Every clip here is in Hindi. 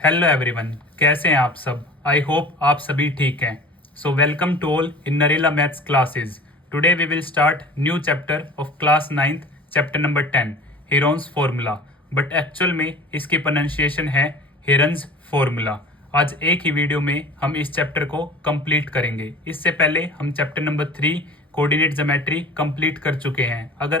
हेलो एवरीवन, कैसे हैं आप सब। आई होप आप सभी ठीक हैं। So welcome to all in Narela maths classes. Today we will start new chapter of class 9th, chapter number 10, Heron's formula. But actual में इसकी प्रोनाउंसिएशन है हेरन्स फॉर्मूला। आज एक ही वीडियो में हम इस चैप्टर को कंप्लीट करेंगे। इससे पहले हम chapter number 3 coordinate geometry complete कर चुके हैं। अगर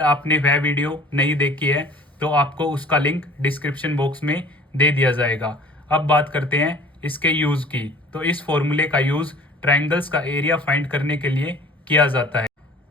आपने वह वीडियो नहीं देखी है तो आपको उसका लिंक डिस्क्रिप्शन बॉक्स में दे दिया जाएगा। अब बात करते हैं इसके यूज की। तो इस फॉर्मूले का यूज ट्रायंगल्स का एरिया फाइंड करने के लिए किया जाता है।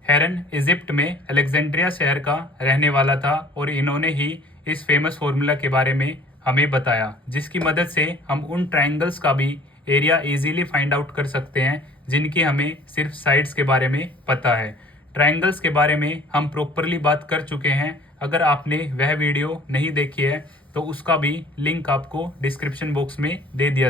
हेरन इजिप्ट में अलेक्जेंड्रिया शहर का रहने वाला था और इन्होंने ही इस फेमस फॉर्मूला के बारे में हमें बताया, जिसकी मदद से हम उन ट्रायंगल्स का भी एरिया इजीली फाइंड आउट कर सकते हैं जिनकी हमें सिर्फ साइड्स के बारे में पता है। ट्रायंगल्स के बारे में हम प्रॉपरली बात कर चुके हैं। अगर आपने वह वीडियो नहीं देखी है तो उसका भी लिंक आपको डिस्क्रिप्शन बॉक्स में दे दिया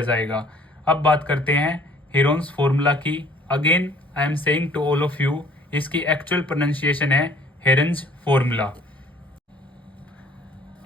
जाएगा। अब बात करते हैं हेरोन्स फॉर्मूला की। Again I am saying to all of you, इसकी एक्चुअल प्रोनाउंसिएशन है Heron's formula.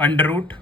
Under root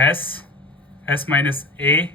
S minus A,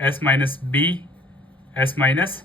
S minus B, S minus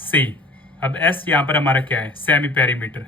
C. अब एस यहाँ पर हमारा क्या है? Semi perimeter.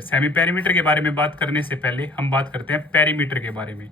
सेमी पेरीमीटर के बारे में बात करने से पहले हम बात करते हैं पेरीमीटर के बारे में।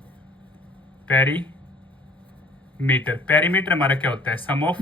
पेरीमीटर हमारा क्या होता है? सम ऑफ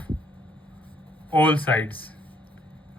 ऑल साइड्स।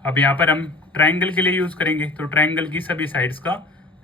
अब यहाँ पर हम ट्रायंगल के लिए यूज करेंगे तो ट्रायंगल की सभी साइड्स का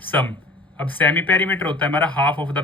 सम। अब सेमी पेरीमीटर होता है हमारा हाफ ऑफ द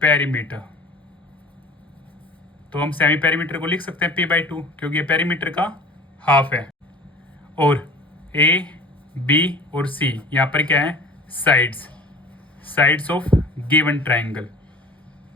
पेरीमीटर। तो हम सेमी पेरीमीटर को लिख सकते हैं p/2, क्योंकि ये पेरीमीटर का हाफ है। और ए, बी और सी यहाँ पर क्या है? Sides of given triangle.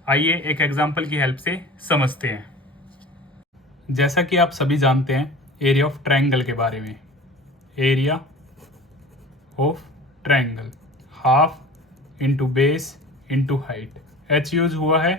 आइए एक एग्जांपल की हेल्प से समझते हैं। जैसा कि आप सभी जानते हैं एरिया ऑफ ट्रायंगल के बारे में। Area of triangle half into base into height. H use हुआ है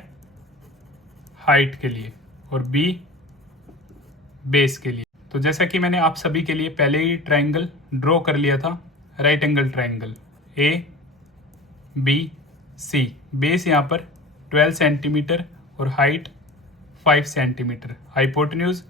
हाइट के लिए और बी बेस के लिए। तो जैसा कि मैंने आप सभी के लिए पहले ही ट्रायंगल ड्रॉ कर लिया था, right angle triangle A B C. Base यहाँ पर 12 सेंटीमीटर और height 5 centimetre, hypotenuse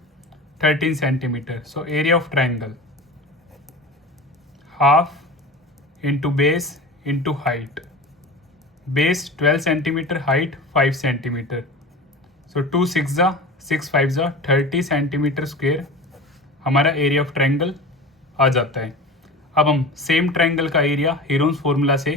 13 centimetre. So area of triangle half into base into height. Base 12 centimetre, height 5 centimetre. So 2 6 6 5 30 centimetre square हमारा एरिया ऑफ ट्रायंगल आ जाता है। अब हम सेम ट्रायंगल का एरिया हेरोन्स फॉर्मूला से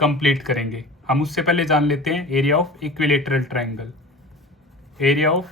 कंप्लीट करेंगे। हम उससे पहले जान लेते हैं area of equilateral triangle. Area of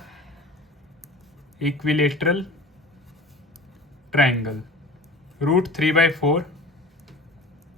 equilateral triangle √3/4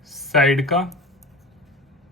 side का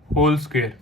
होल स्क्वायर।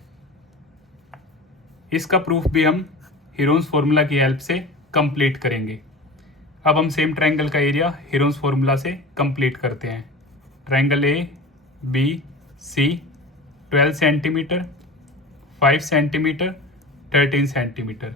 इसका प्रूफ भी हम हेरोन्स फॉर्मूला की हेल्प से कंप्लीट करेंगे। अब हम सेम ट्रायंगल का एरिया हेरोन्स फॉर्मूला से कंप्लीट करते हैं। Triangle A B C 12 centimetre, 5 centimetre, 13 centimetre.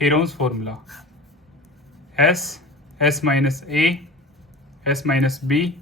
Heron's formula S minus A, S minus B,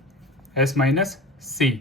S minus C.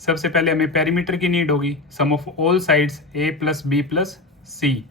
सबसे पहले हमें पेरीमीटर की नीड होगी, sum of all sides A plus B plus सी।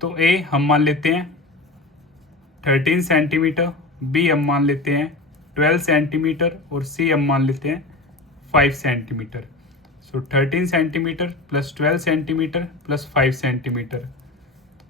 तो ए हम मान लेते हैं 13 सेंटीमीटर, बी हम मान लेते हैं 12 सेंटीमीटर और सी हम मान लेते हैं 5 centimetre. So 13 centimetre plus 12 centimetre plus 5 centimetre.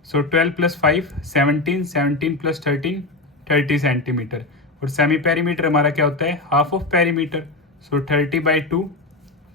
So 12 plus 5 17, 17 plus 13 30 centimetre. और सेमी पेरीमीटर हमारा क्या होता है? Half of perimeter. So 30/2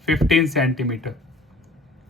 15 centimetre.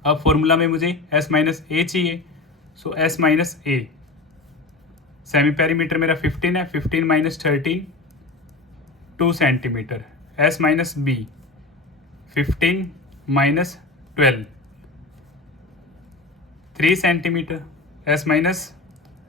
अब फॉर्मूला में मुझे एस माइनस ए चाहिए। So S minus A, semi perimeter मेरा 15 है, 15 minus 13 2 centimetre. S minus B 15 minus 12 3 centimetre. S minus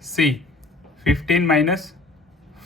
सी 15 माइनस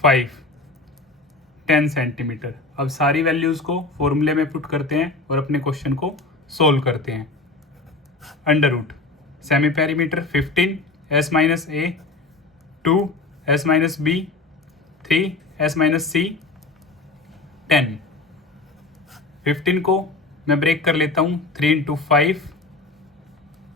5 10 सेंटीमीटर। अब सारी वैल्यूज़ को फॉर्मूले में पुट करते हैं और अपने क्वेश्चन को सोल्व करते हैं। Under root semi perimeter 15, S minus A 2, S minus B 3, S minus C 10। 15 को मैं ब्रेक कर लेता हूँ, 3 इंटू 5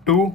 2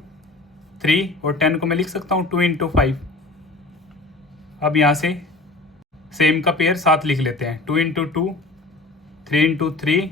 3 और 10 को मैं लिख सकता हूँ 2 इंटू 5। अब यहाँ से सेम का पेयर साथ लिख लेते हैं, 2 इंटू 2 3 इंटू 3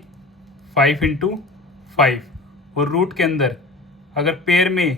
5 इंटू 5। और रूट के अंदर अगर पेयर में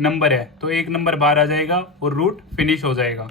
नंबर है तो एक नंबर बाहर आ जाएगा और रूट फिनिश हो जाएगा।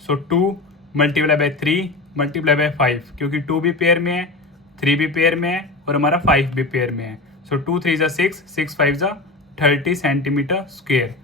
सो 2 मल्टीप्लाई बाय 3 मल्टीप्लाई बाय 5, क्योंकि 2 भी पेयर में है, 3 भी पेयर में है और हमारा 5 भी पेयर में है। सो 2 3 ज़ा 6, 6 5 ज़ा 30 सेंटीमीटर स्क्वेयर।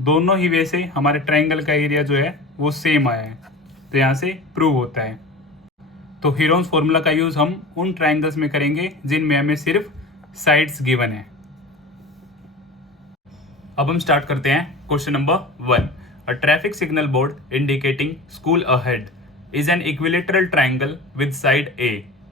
दोनों ही वे से हमारे ट्राइंगल का एरिया जो है वो सेम आया है, तो यहाँ से प्रूव होता है। तो हीरोन्स फॉर्मूला का यूज़ हम उन ट्राइंगल्स में करेंगे जिनमें हमें सिर्फ साइड्स गिवन है। अब हम स्टार्ट करते हैं question number 1। A traffic signal board indicating school ahead is an equilateral triangle with side A.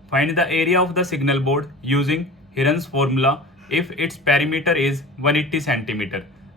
Find the area of the signal board using Heron's formula if its perimeter is 180 cm.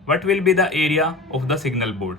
What will be the area of the signal board?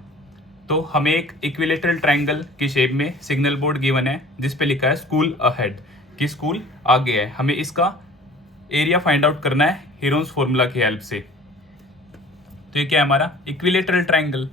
तो हमें एक इक्विलेटरल ट्राइंगल की शेप में सिग्नल बोर्ड गिवन है जिस पे लिखा है स्कूल अहेड, कि स्कूल आगे है। हमें इसका एरिया फाइंड आउट करना है हीरोन्स फॉर्मूला की हेल्प से। तो ये क्या है हमारा इक्विलेटरल ट्राइंगल।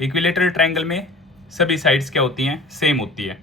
इक्विलेटरल ट्राइंगल में सभी साइड्स क्या होती हैं, सेम होती है।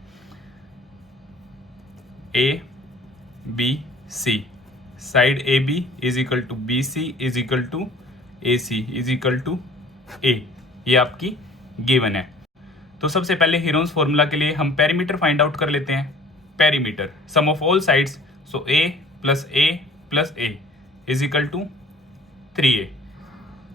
A B C, side A B is equal to B C is equal to A C is equal to A, ये आपकी गिवन है। तो सबसे पहले हीरोन्स फॉर्मूला के लिए हम पेरीमीटर फाइंड आउट कर लेते हैं। Perimeter sum of all sides, so A plus A is equal to 3a।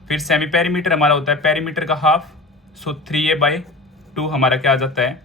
फिर सेमी पेरीमीटर हमारा होता है पेरीमीटर का हाफ, सो 3a/2 हमारा क्या आ जाता है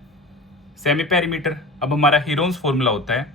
सेमी पेरीमीटर। अब हमारा हीरोन्स फॉर्मूला होता है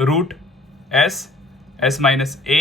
root S minus A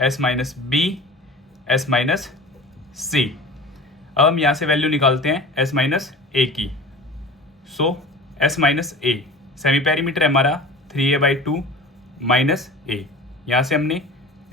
S minus B S minus C. अब हम यहाँ से वैल्यू निकालते हैं एस माइनस ए की। So S minus A semi perimeter है हमारा 3a/2 माइनस ए। यहाँ से हमने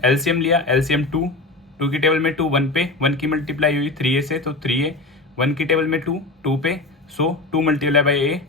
एलसीएम लिया, एलसीएम 2 की टेबल में 2 1 पे, 1 की मल्टीप्लाई हुई 3a से तो 3a, 1 की टेबल में 2 पे, सो 2 multiply by A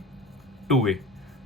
2a,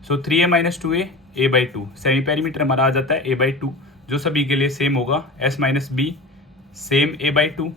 so 3a minus 2a a/2। Semi perimeter हमारा आ जाता है a/2, जो सभी के लिए सेम होगा। s minus B same a/2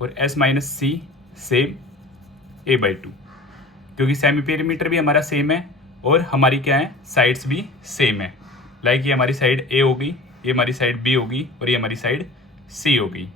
और s माइनस सी सेम a/2, क्योंकि सेमी पेरीमीटर भी हमारा सेम है और हमारी क्या है साइड्स भी सेम है। लाइक ये हमारी साइड a होगी, ये हमारी साइड b होगी और ये हमारी साइड c होगी।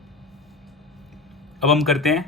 अब हम करते हैं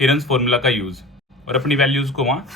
हीरोन्स फॉर्मूला का यूज़ और अपनी वैल्यूज़ को वहाँ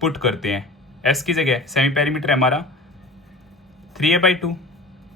पुट करते हैं। s की जगह सेमी पेरीमीटर है हमारा 3a/2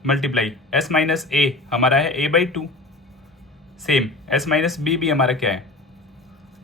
multiply s minus a हमारा है a/2, same s minus b भी हमारा क्या है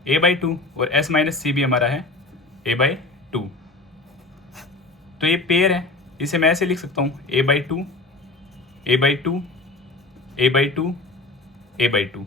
a/2 और s माइनस c भी हमारा है a/2। तो ये पेयर है, इसे मैं ऐसे लिख सकता हूँ a/2 a/2 a/2 a/2।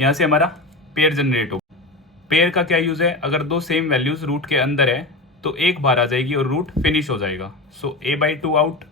यहाँ से हमारा पेयर जनरेट हो। पेयर का क्या यूज़ है, अगर दो सेम वैल्यूज़ रूट के अंदर है तो एक बार आ जाएगी और रूट फिनिश हो जाएगा। सो a/2 आउट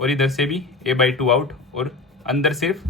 और इधर से भी a/2 आउट और अंदर सिर्फ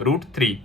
√3।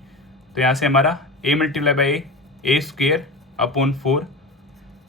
तो यहाँ से हमारा a multiply by a square upon 4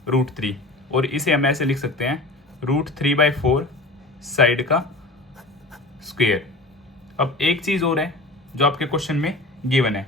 √3, और इसे हम ऐसे लिख सकते हैं √3/4 साइड का स्क्वेयर। अब एक चीज़ और है जो आपके क्वेश्चन में गिवन है,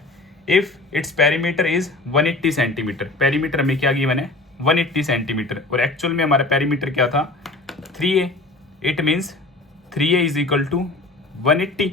if its perimeter is 180 centimetre. Perimeter में क्या गिवन है 180 सेंटीमीटर, और एक्चुअल में हमारा पेरीमीटर क्या था 3a। It means 3a is equal to 180।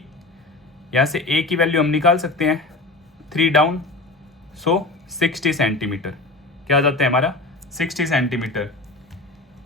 यहाँ से a की वैल्यू हम निकाल सकते हैं 3 डाउन, सो 60 सेंटीमीटर क्या आ जाता है हमारा 60 सेंटीमीटर।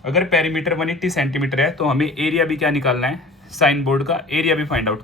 अगर पेरीमीटर 180 सेंटीमीटर है तो हमें एरिया भी क्या निकालना है, साइन बोर्ड का एरिया भी फाइंड आउट।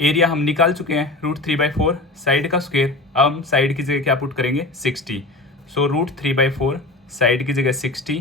एरिया हम निकाल चुके हैं √3/4 साइड का स्क्वेयर। अब हम साइड की जगह क्या पुट करेंगे 60, सो √3/4 साइड की जगह 60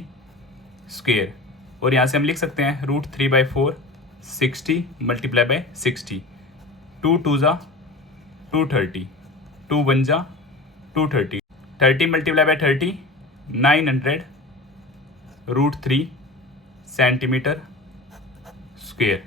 स्क्वेयर, और यहाँ से हम लिख सकते हैं √3/4 60 मल्टीप्लाई बाई 60। 2 2 ज़ा 230, 2 1 ज़ा 230, 30 मल्टीप्लाई बाई 30 900 √3 सेंटीमीटर स्क्वेयर।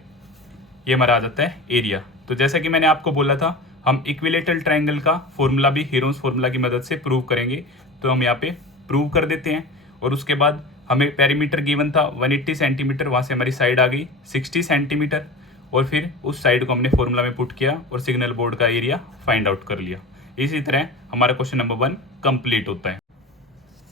ये हमारा आ जाता है एरिया। तो जैसा कि मैंने आपको बोला था हम इक्विलेटरल ट्राइंगल का फॉर्मूला भी हीरोन्स फॉर्मूला की मदद से प्रूव करेंगे, तो हम यहाँ पे प्रूव कर देते हैं। और उसके बाद हमें पेरीमीटर गिवन था 180 सेंटीमीटर, वहाँ से हमारी साइड आ गई 60 सेंटीमीटर, और फिर उस साइड को हमने फॉर्मूला में पुट किया और सिग्नल बोर्ड का एरिया फाइंड आउट कर लिया। इसी तरह हमारा क्वेश्चन नंबर 1 कंप्लीट होता है।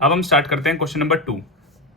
अब हम स्टार्ट करते हैं question number 2।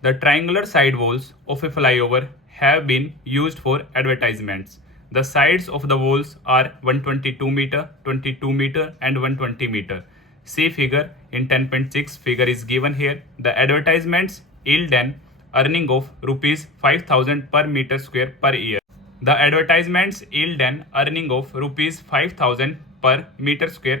The triangular side walls of a flyover have been used for advertisements. The sides of the walls are 122 metre, 22 metre and 120 metre. See figure in 10.6. Figure is given here. The advertisements yield an earning of rupees 5,000 per meter square per year. The advertisements yield an earning of rupees 5,000 per meter square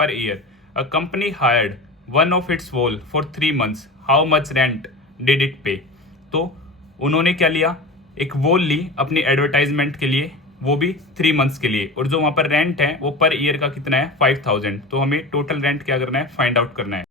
per year. A company hired one of its wall for 3 months. How much rent did it pay? तो उन्होंने क्या लिया, एक वॉल ली अपनी एडवर्टाइजमेंट के लिए, वो भी 3 मंथ्स के लिए, और जो वहाँ पर रेंट है वो पर ईयर का कितना है 5,000। तो हमें टोटल रेंट क्या करना है, फाइंड आउट करना है।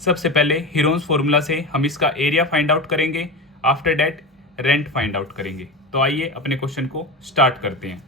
सबसे पहले हीरोन्स फॉर्मूला से हम इसका एरिया फाइंड आउट करेंगे, after that rent find out करेंगे। तो आइए अपने क्वेश्चन को स्टार्ट करते हैं।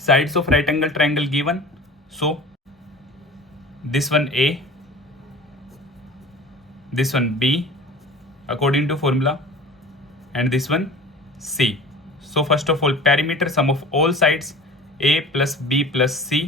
Sides of right angle triangle given, so this one A, this one B according to formula, and this one C. So first of all, perimeter sum of all sides A plus B plus C,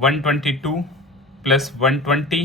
122 plus 120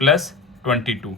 plus 22.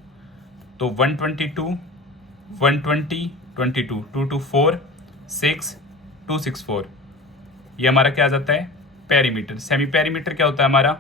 तो 122, 120, 22, 2 to 4, 6, 264, ये हमारा क्या आ जाता है पेरीमीटर। सेमी पेरीमीटर क्या होता है हमारा,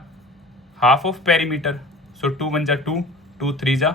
हाफ ऑफ पेरीमीटर। सो 2 1 जा 2, 2 3 जा,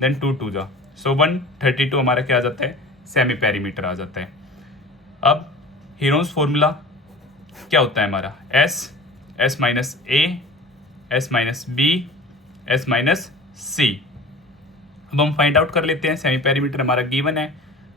देन 2 2 जा, सो 132 हमारा क्या आ जाता है, सेमी पेरीमीटर आ जाता है। अब हीरोन्स फॉर्मूला क्या होता है हमारा, S minus A, S minus B, S minus C. अब हम फाइंड आउट कर लेते हैं, सेमी पेरीमीटर हमारा गिवन है,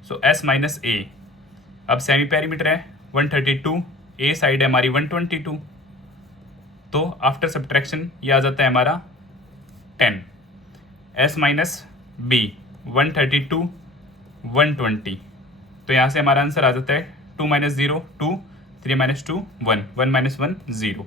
सो एस माइनस ए। अब सेमी पेरीमीटर है 132, ए साइड है हमारी 122, तो आफ्टर सब्ट्रैक्शन ये आ जाता है हमारा 10। एस माइनस बी 132, 120, तो यहाँ से हमारा आंसर आ जाता है 2 minus 0 2, 3 minus 2 1, 1 minus 1 0।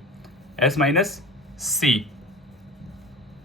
S minus C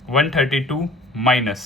132 minus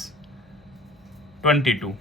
22,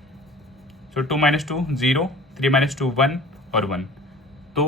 so 2 minus 2 0, 3 minus 2 1 और 1, तो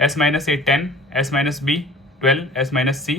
S minus A 10, S minus B 12, S minus C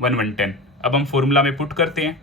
1 1 10। अब हम फॉर्मूला में पुट करते हैं,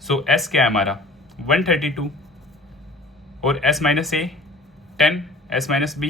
सो एस क्या है हमारा 132, और S minus A 10, S minus B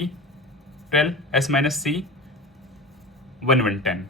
12, S minus C 1 1 10।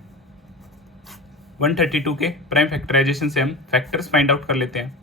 132 के प्राइम फैक्टराइजेशन से हम फैक्टर्स फाइंड आउट कर लेते हैं।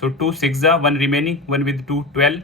सो 2 6 जा, 1 रिमेनिंग, 1 विद 2 12,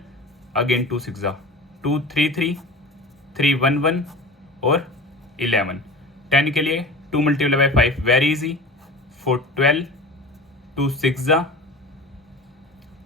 अगेन 2 6 जा, 2 3 3, 3 1 1 और 11। 10 के लिए 2 मल्टीप्लाई बाई 5 वेरी इजी, 4 12, 2 6 जा,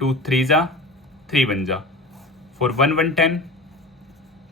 2 3 जा, 3 1 जा, 4 1 1 10,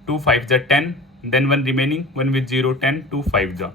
2 5 जा 10, देन 1 रिमेनिंग, 1 with 0 10, 2 5 जा,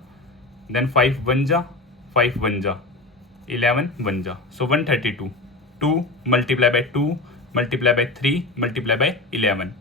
देन 5 1 जा, 5 1 जा, 11 1 जा, सो 132, 2 multiply by 2 multiply by 3 multiply by 11,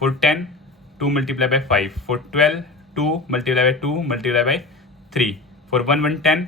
4 10, 2 multiply by 5, 4 12, 2 multiply by 2 multiply by 3, 4 1 1 10,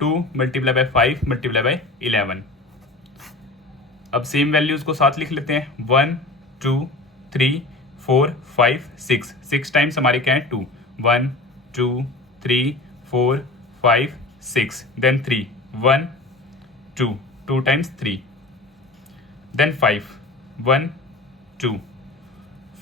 2 multiply by 5 multiply by 11। अब सेम वैल्यूज़ को साथ लिख लेते हैं, 1 2 3 4 5 6, 6 टाइम्स हमारे क्या है 2, 1 2 3 4 5 6, then 3 1 2, 2 times 3, then 5 1 2,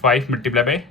5 multiply by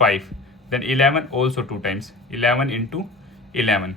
5, then 11 also 2 times, 11 into 11.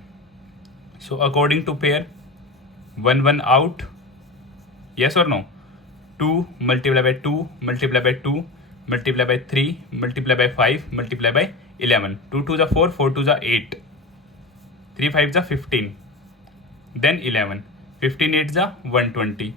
So according to pair, 1 1 out, yes or no? 2 multiply by 2 multiply by 2 multiply by 3 multiply by 5 multiply by 11, 2 2 is 4, 4 2 is 8, 3 5 is 15, then 11, 15 8 is 120,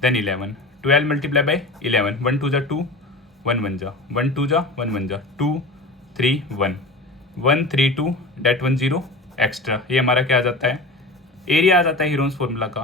then 11, 12 multiply by 11, 1 2 is 2, 1 1 is 1 2 is 1 1 is 2 3 1, 1 3 2 that 1 0 extra, ये हमारा क्या आ जाता है, एरिया आ जाता है हीरोन्स फॉर्मूला का।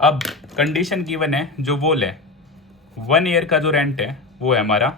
अब कंडीशन गिवन है, जो वॉल है 1 ईयर का जो रेंट है वो है हमारा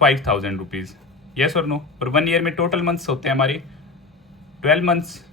5,000 रुपीज़, यस और नो। और 1 ईयर में टोटल मंथ्स होते हैं हमारे 12 मंथ्स,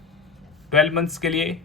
12 मंथ्स के लिए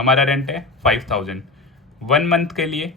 हमारा रेंट है 5000। 1 मंथ के लिए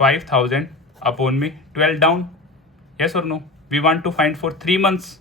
5000 अपॉन में 12 डाउन, यस और no. We want to find for 3 months.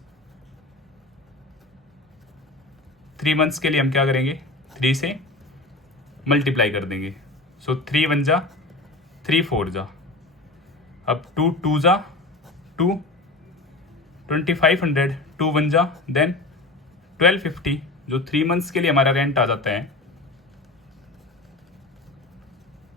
3 months के लिए हम क्या करेंगे, 3 से मल्टीप्लाई कर देंगे। सो 3 1 जा 3 4 जा, अब 2 2 जा 2 2500, 2 1 जा देन 1250, जो 3 मंथ्स के लिए हमारा रेंट आ जाता है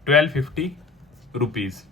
1250 रुपीज़।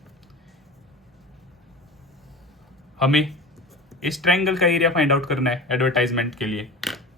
हमें इस ट्रायंगल का एरिया फाइंड आउट करना है एडवर्टाइजमेंट के लिए।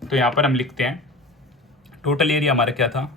तो यहाँ पर हम लिखते हैं टोटल एरिया हमारा क्या था,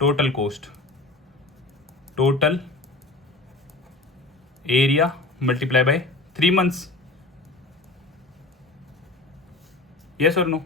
total cost, total area multiply by 3 months, yes और no.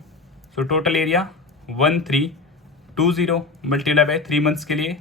So total area 1320 multiply by 3 months के लिए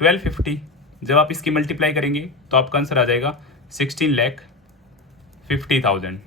1250। जब आप इसकी मल्टीप्लाई करेंगे तो आपका आंसर आ जाएगा 16,50,000।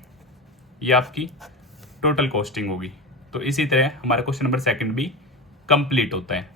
ये आपकी टोटल कॉस्टिंग होगी। तो इसी तरह हमारा क्वेश्चन नंबर 2 भी कंप्लीट होता है।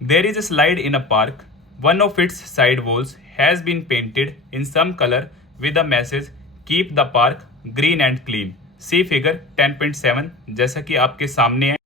There is a slide in a park. One of its side walls has been painted in some color with a message "Keep the park green and clean." See figure 10.7 जैसा कि आपके सामने है।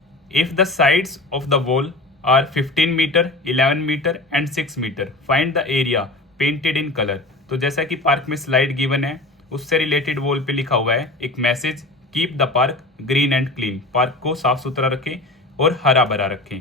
If the sides of the wall are 15 meter, 11 meter and 6 meter, find the area painted in color. तो जैसा कि पार्क में स्लाइड गिवन है, उससे रिलेटेड वॉल पे लिखा हुआ है एक message, keep the park green and clean, park को साफ सुथरा रखें और हरा भरा रखें।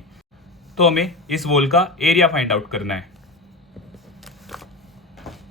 तो हमें इस वॉल का एरिया फाइंड आउट करना है।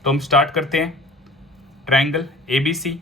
तो हम स्टार्ट करते हैं। ट्रायंगल ABC,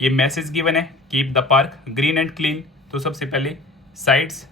ये मैसेज गिवन है keep the park green and clean. तो सबसे पहले साइड्स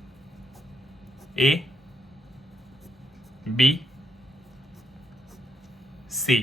A B C,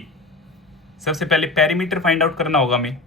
सबसे पहले पेरीमीटर फाइंड आउट करना होगा हमें।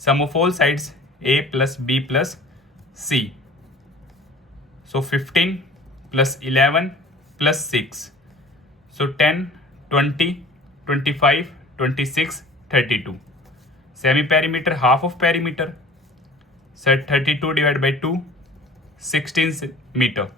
Sum of all sides A plus B plus C, so 15 plus 11 plus 6, so 10 20 25 26 32। Semi perimeter half of perimeter, set 32 divide by 2 16 metre,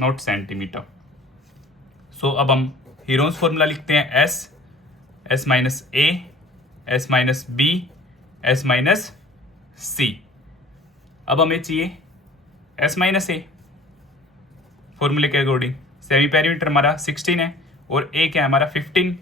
not centimetre. So अब हम हीरोन्स फॉर्मूला लिखते हैं S minus A, S minus B, S minus C। अब हमें चाहिए S माइनस A फॉर्मूले के अकॉर्डिंग। सेमी पेरीमीटर हमारा 16 है और A क्या है हमारा 15,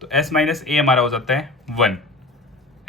तो S माइनस A हमारा हो जाता है 1।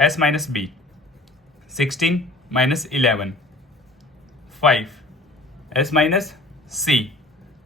S minus B 16 minus 11 5, S minus C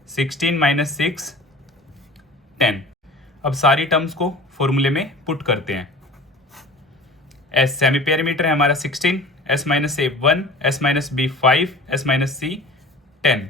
16 minus 6 10। अब सारी टर्म्स को फॉर्मूले में पुट करते हैं। S सेमी पेरीमीटर है हमारा 16, S minus A 1, S minus B 5, S minus C 10।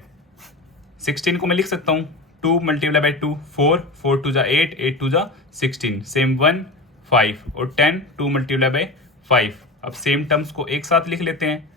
16 को मैं लिख सकता हूँ 2 मल्टीप्लाई बाई 2 4, 4 2 जा 8, 8 2 जा 16, सेम 1 5 और 10 2 मल्टीप्लाई बाई 5। अब सेम टर्म्स को एक साथ लिख लेते हैं।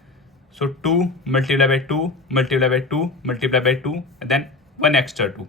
So 2 multiply by 2 multiply by 2 multiply by 2 then 1 extra 2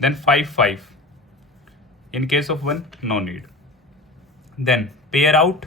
then 5 5। In case of 1 no need. Then pair out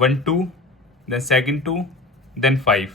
1 2 then second 2 then 5,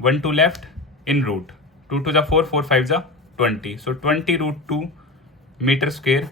1 2 left in root, 2 2 जा 4, 4 5 जा 20, so 20 रूट 2 मीटर स्क्वेयर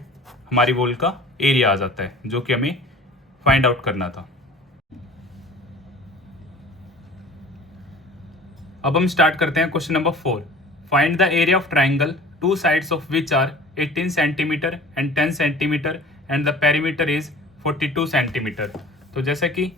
हमारी वॉल का एरिया आ जाता है, जो कि हमें फाइंड आउट करना था। अब हम स्टार्ट करते हैं question number 4। Find the area of triangle two sides of which are 18 centimetre and 10 centimetre and the perimeter is 42 centimetre. तो जैसा कि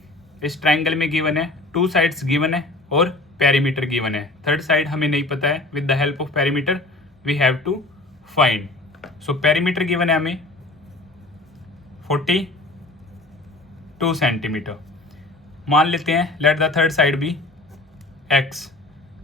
इस ट्राइंगल में गिवन है 2 साइड्स गिवन है और पेरीमीटर गिवन है, थर्ड साइड हमें नहीं पता है। With the help of perimeter we have to find. So perimeter given है हमें 42 सेंटीमीटर। मान लेते हैं let the third side be x।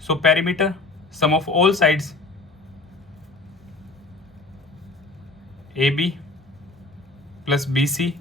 So perimeter sum of all sides AB plus BC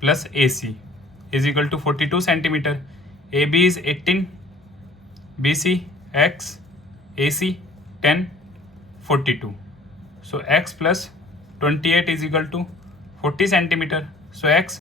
plus AC is equal to 42 centimetre. AB is 18, BC x, AC 10, 42। So x plus 28 is equal to 40 centimetre. So x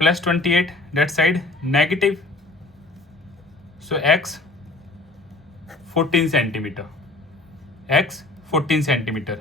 plus 28, that side negative. So x 14 centimeter. X 14 centimeter.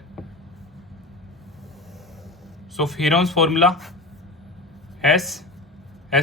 So Heron's formula S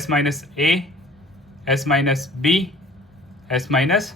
minus A, S minus B, S minus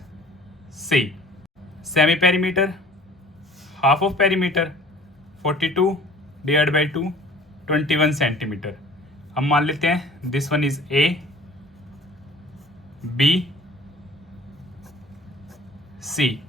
C. Semi perimeter, half of perimeter 42 divided by 2, 21 centimeter. अब मान लेते हैं this one is A, B, C.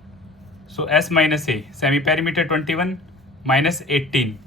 So S minus A, semi perimeter 21 minus 18,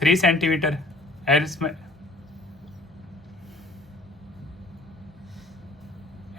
3 centimeter.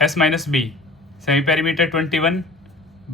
S minus B, semi perimeter 21,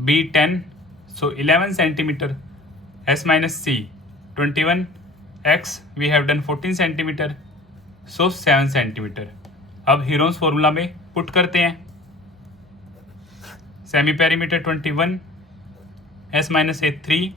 B 10, so 11 centimeter. S minus C 21, X we have done 14 centimeter, so 7 centimeter. अब हीरोन्स फॉर्मूला में पुट करते हैं. Semi perimeter 21, S minus A 3,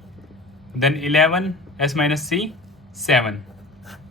then 11, S minus C 7.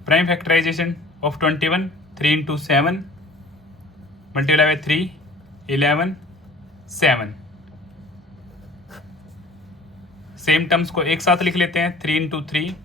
Prime factorization of 21, 3 into 7 multiplied by 3, 11, 7. Same terms को एक साथ लिख लेते हैं. 3 into 3,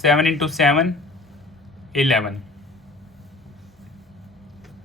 7 into 7, 11.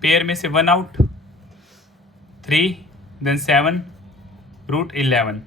पेयर में से 1 out, 3 then 7 root 11,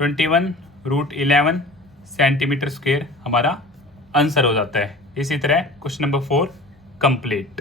21 root 11 centimetre square हमारा आंसर हो जाता है. इसी तरह क्वेश्चन नंबर 4 कंप्लीट.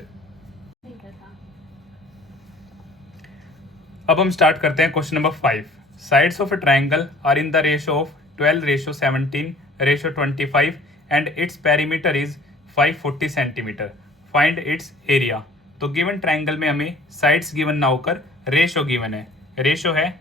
अब हम स्टार्ट करते हैं question number 5. Sides of a triangle are in the ratio of 12:17:25 and its perimeter is 540 centimetre. Find its area. तो गिवन ट्राइंगल में हमें साइड्स गिवन ना होकर रेशो गिवन है. रेशो है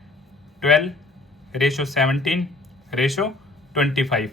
12:17:25.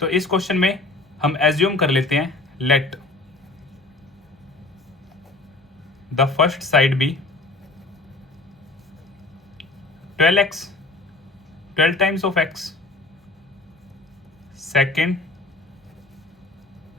तो इस क्वेश्चन में हम एज्यूम कर लेते हैं let the first side be 12x, 12 times of x. Second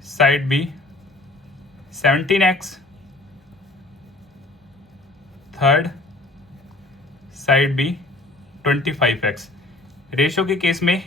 side B 17x. Third side B 25x. Ratio के केस में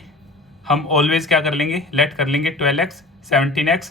हम ऑलवेज क्या कर लेंगे, लेट कर लेंगे 12x, 17x,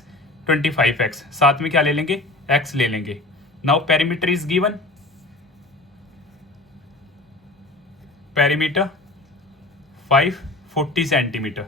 25x. साथ में क्या ले लेंगे, x ले लेंगे. Now perimeter is given. Perimeter 540 centimeter.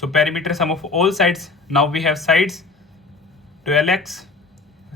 So perimeter sum of all sides. Now we have sides 12x,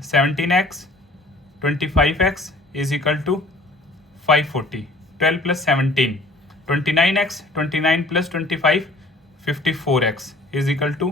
17x, 25x is equal to 540. 12 plus 17, 29x, 29 plus 25, 54x is equal to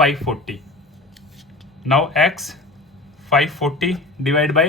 540. Now x 540 divided by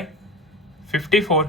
54.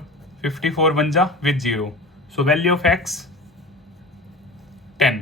54 1 जा with 0. So value of x 10.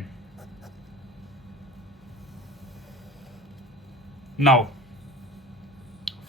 Now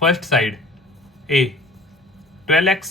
first side A 12x,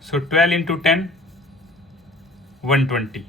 so 12 into 10 120.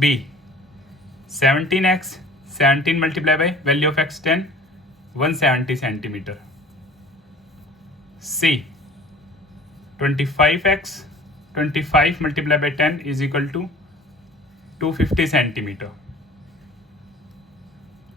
B 17x, 17 multiplied by value of x 10 170 centimeter. C 25x, 25 multiplied by 10 is equal to 250 centimeter.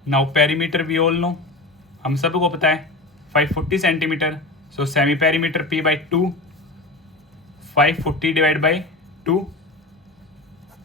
Now perimeter we all know, हम सबको पता है 540 centimeter. So semi perimeter P by 2, 540 divided by 2,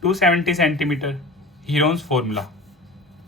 270 centimeter. Heron's formula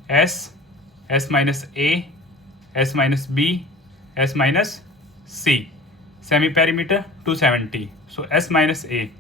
S minus A, S minus B, S minus C. Semi perimeter 270. So S minus A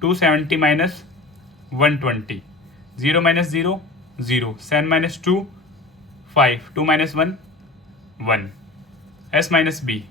270 minus 120. 0 minus 0 0. 7 minus 2 5. 2 minus 1 1. S minus B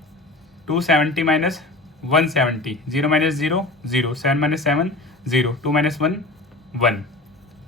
270 minus 170. 0 minus 0 0. 7 minus 7 0. 2 minus 1 1.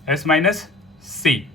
S minus C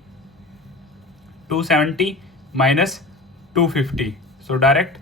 270 minus 250. So direct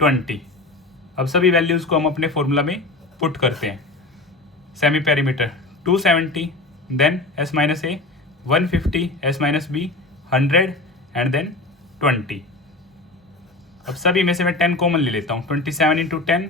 20. अब सभी वैल्यूज को हम अपने फॉर्मूला में पुट करते हैं. Semi perimeter 270, then S minus A 150, S minus B 100 and then 20. अब सभी में से मैं 10 कॉमन ले लेता हूँ। 27 into 10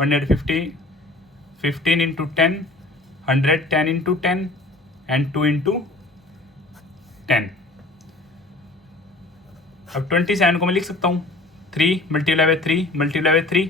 150, 15 into 10 100, 10 into 10 and 2 into 10। अब 27 को मैं लिख सकता हूँ 3 multiply by 3 multiply by 3,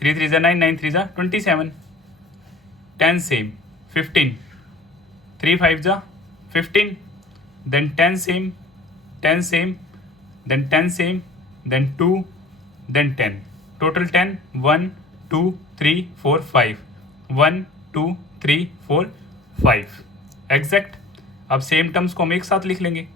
3 3 9, 9 3 27, 10 same 15, 3 5 15, then 10 same, 10 same, then 10 same, then 2, then 10. Total 10, 1, 2, 3, 4, 5. 1, 2, 3, 4, 5. Exact. अब सेम टर्म्स को हम एक साथ लिख लेंगे।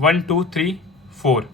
1, 2, 3, 4.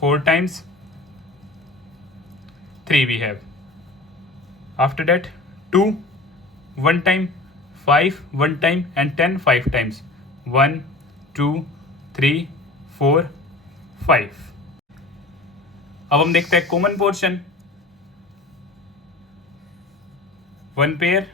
4 times 3 we have. After that 2 1 time, 5 1 time and 10 5 times. 1, 2, 3, 4, 5। अब हम देखते हैं common portion. 1 pair,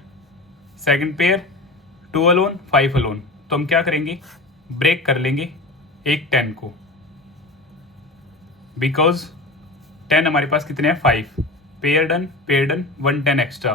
second pair, 2 alone, 5 alone. तो हम क्या करेंगे, ब्रेक कर लेंगे एक 10 को, बिकॉज 10 हमारे पास कितने हैं 5। पेयर डन 1 10 एक्स्ट्रा,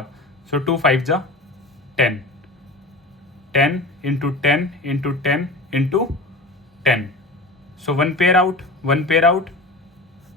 सो 2 5 जा 10, 10 into 10 into 10 into 10। So 1 pair out, 1 pair out,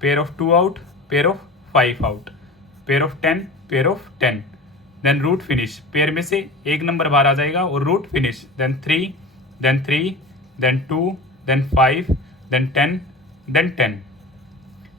pair of 2 out, pair of 5 out, pair of 10, pair of 10, then root finish। Pair में से एक नंबर बाहर आ जाएगा और root finish, then 3, then 3, then 2, then 5, then 10, then 10।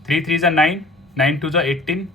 3 3 are 9, 9 2 are 18,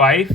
5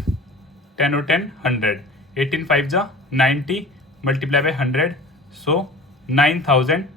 10 और 10 100, 18 5 are 90 multiply by 100, so 9000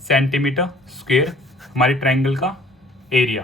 centimetre square हमारी ट्राइंगल का एरिया।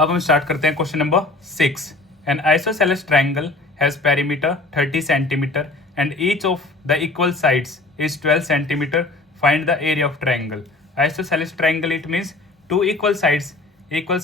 अब हम स्टार्ट करते हैं question number 6। N isosceles triangle has perimeter 30 centimetre and each of the equal sides is 12 centimetre. Find the area of triangle. Isosceles triangle it means 2 equal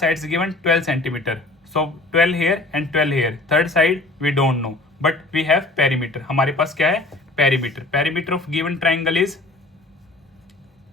sides given 12 centimeter. So 12 here and 12 here. Third side we don't know, but we have perimeter. हमारे पास क्या है, perimeter. Perimeter of given triangle is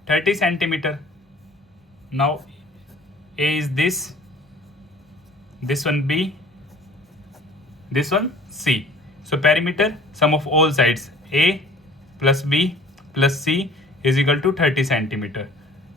30 centimeter. Now A is this one B, this one C. So perimeter sum of all sides A plus B plus C is equal to 30 centimeter.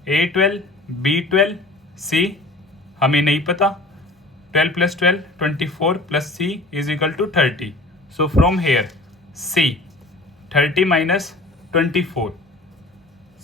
A12 B12 C हमें नहीं पता, 12 plus 12 24 plus C is equal to 30. So from here C 30 minus 24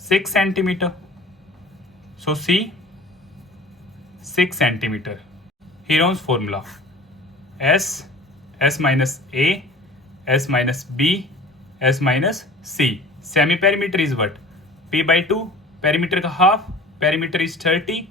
6 centimeter. So C 6 centimeter. Heron's formula S minus A, S minus B, S minus C. Semi perimeter is what? P by 2, perimeter का half, perimeter is 30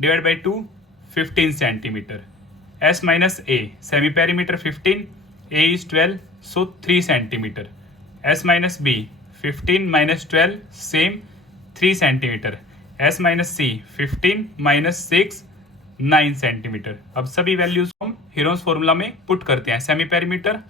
divided by 2 15 centimeter. S minus A, semi perimeter 15, A is 12, so 3 centimeter. S minus B, 15 minus 12 same 3 centimeter. S minus C, 15 minus 6 9 centimeter. अब सभी वैल्यूज को हम हीरोन्स फॉर्मूला में पुट करते हैं। Semi perimeter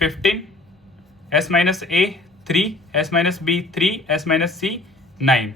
15, S minus A 3, S minus B 3, S minus C 9।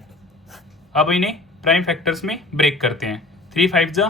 अब इन्हें प्राइम फैक्टर्स में ब्रेक करते हैं। 3 5 जा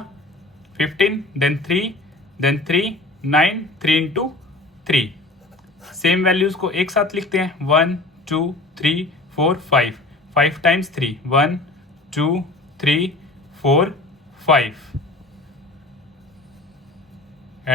15, then 3, then 3 9, 3 into 3। Same values को एक साथ लिखते हैं। 1 2 3 4 5, 5 times 3, 1 2 3 4 5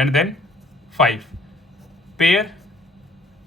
and then 5 pair,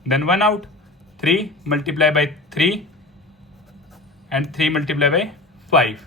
then 1 out, 3 multiply by 3 and 3 multiply by 5,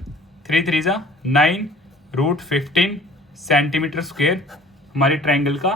3 3 जा 9 रूट 15 सेंटीमीटर स्क्वेयर हमारी ट्राइंगल का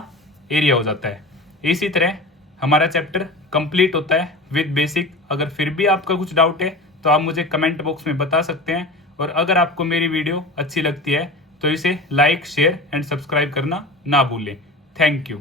एरिया हो जाता है। इसी तरह हमारा चैप्टर कंप्लीट होता है विद बेसिक। अगर फिर भी आपका कुछ डाउट है तो आप मुझे कमेंट बॉक्स में बता सकते हैं, और अगर आपको मेरी वीडियो अच्छी लगती है तो इसे लाइक शेयर एंड सब्सक्राइब करना ना भूलें। Thank you.